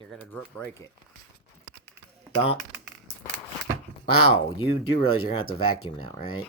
You're gonna break it. Don't. Wow, you do realize you're gonna have to vacuum now, right?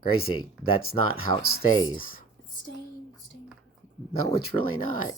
Gracie, that's not how it stays. It's staying. No, it's really not.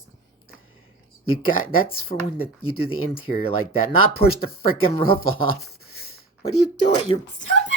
You got that's for when you do the interior like that. Not push the freaking roof off. What are you doing? You're Stop it!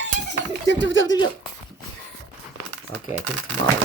Okay, I think tomorrow.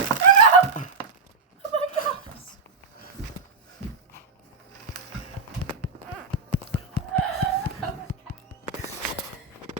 Oh my gosh!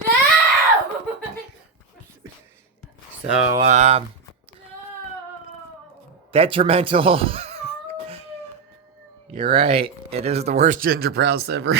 No! So, No! detrimental. You're right. It is the worst gingerbread house ever.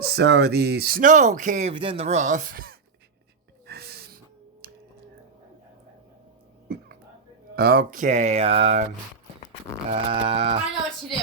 So the snow caved in the roof. Okay, I know what to do.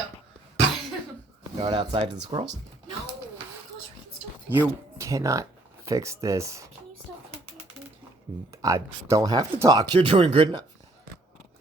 go outside to the squirrels. No! Oh my gosh, we can still fix You cannot fix this. Can you stop talking? Thank you. I don't have to talk. You're doing good enough.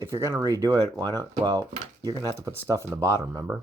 If you're gonna redo it, why not? Well, you're gonna have to put stuff in the bottom. Remember?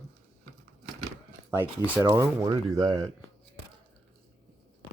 Like you said, oh, I don't want to do that.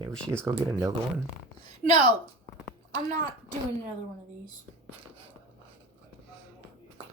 Maybe we should just go get another one. No! I'm not doing another one of these.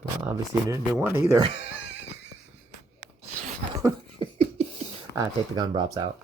Well, obviously you didn't do one either. Take the gumdrops out.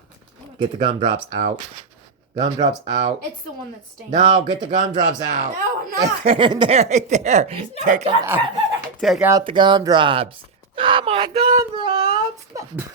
Get the gumdrops out. Gumdrops out. It's the one that's staying. No, get the gumdrops out. No, I'm not. In there, right there. No Take them out. gumdrops in it. Take out the gumdrops. Oh, my gumdrops.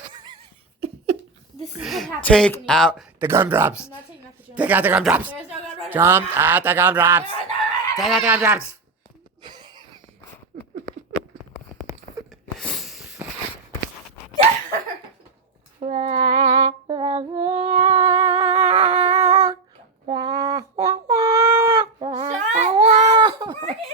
This is what happens. Take out the gumdrops. I'm not taking out the gumdrops. Take out the gumdrops. There's no gumdrops. Jump out the gumdrops. Take out the gumdrops.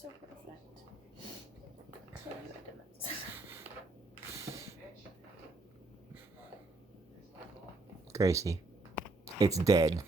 So perfect. Gracie, it's dead.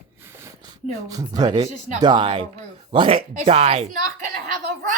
No, it's not. Let It's it just not die. gonna have a roof. Let it It's die. just not gonna have a roof.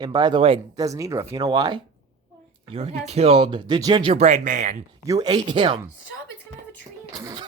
And by the way, it doesn't need a roof. You know why? You already has killed the gingerbread man. You ate him. Stop! It's gonna have a tree inside.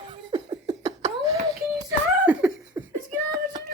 No, can you stop? It's gonna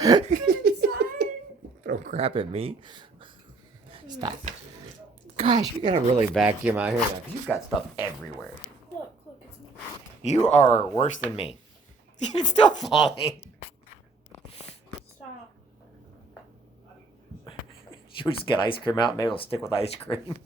have a gingerbread inside. Throw crap at me. Stop. Gosh, you gotta really vacuum out here now because you've got stuff everywhere. Look, it's me. You are worse than me. It's still falling. Stop. Should we just get ice cream out? Maybe it'll stick with ice cream.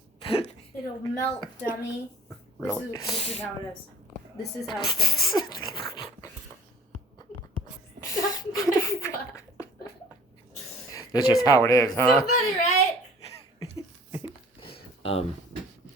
It'll melt, dummy. Really? This is how it is. This is how it's gonna be. That's just how it is, huh? So funny, right?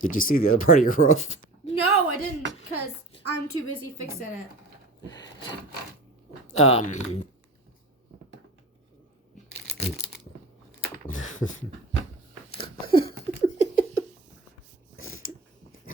Did you see the other part of your roof? No, I didn't, because I'm too busy fixing it.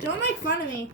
Don't make fun of me.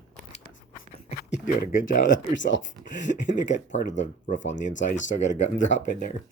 You're doing a good job of that yourself. And you got part of the roof on the inside. You still got a gumdrop in there.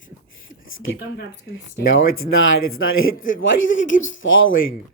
The gumdrop's gonna stay. No, it's not. It's not. Why do you think it keeps falling?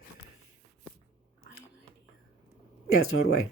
Yeah, so do I.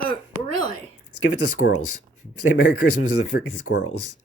Oh, really? Let's give it to squirrels. Say Merry Christmas to the freaking squirrels.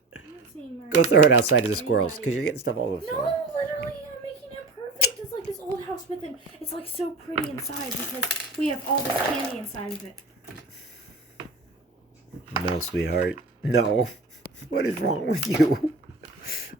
Go throw it outside to the squirrels because you're getting stuff all over the floor. No, literally, I'm making it perfect. It's like this old house with it. It's like so pretty inside because we have all this candy inside of it. No, sweetheart. No. What is wrong with you?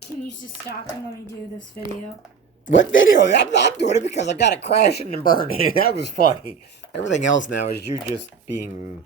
Can you just stop and let me do this video? What video? I'm not doing it because I got it crashing and burning. That was funny. Everything else now is you just being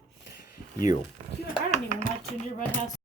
you. I don't even like gingerbread house.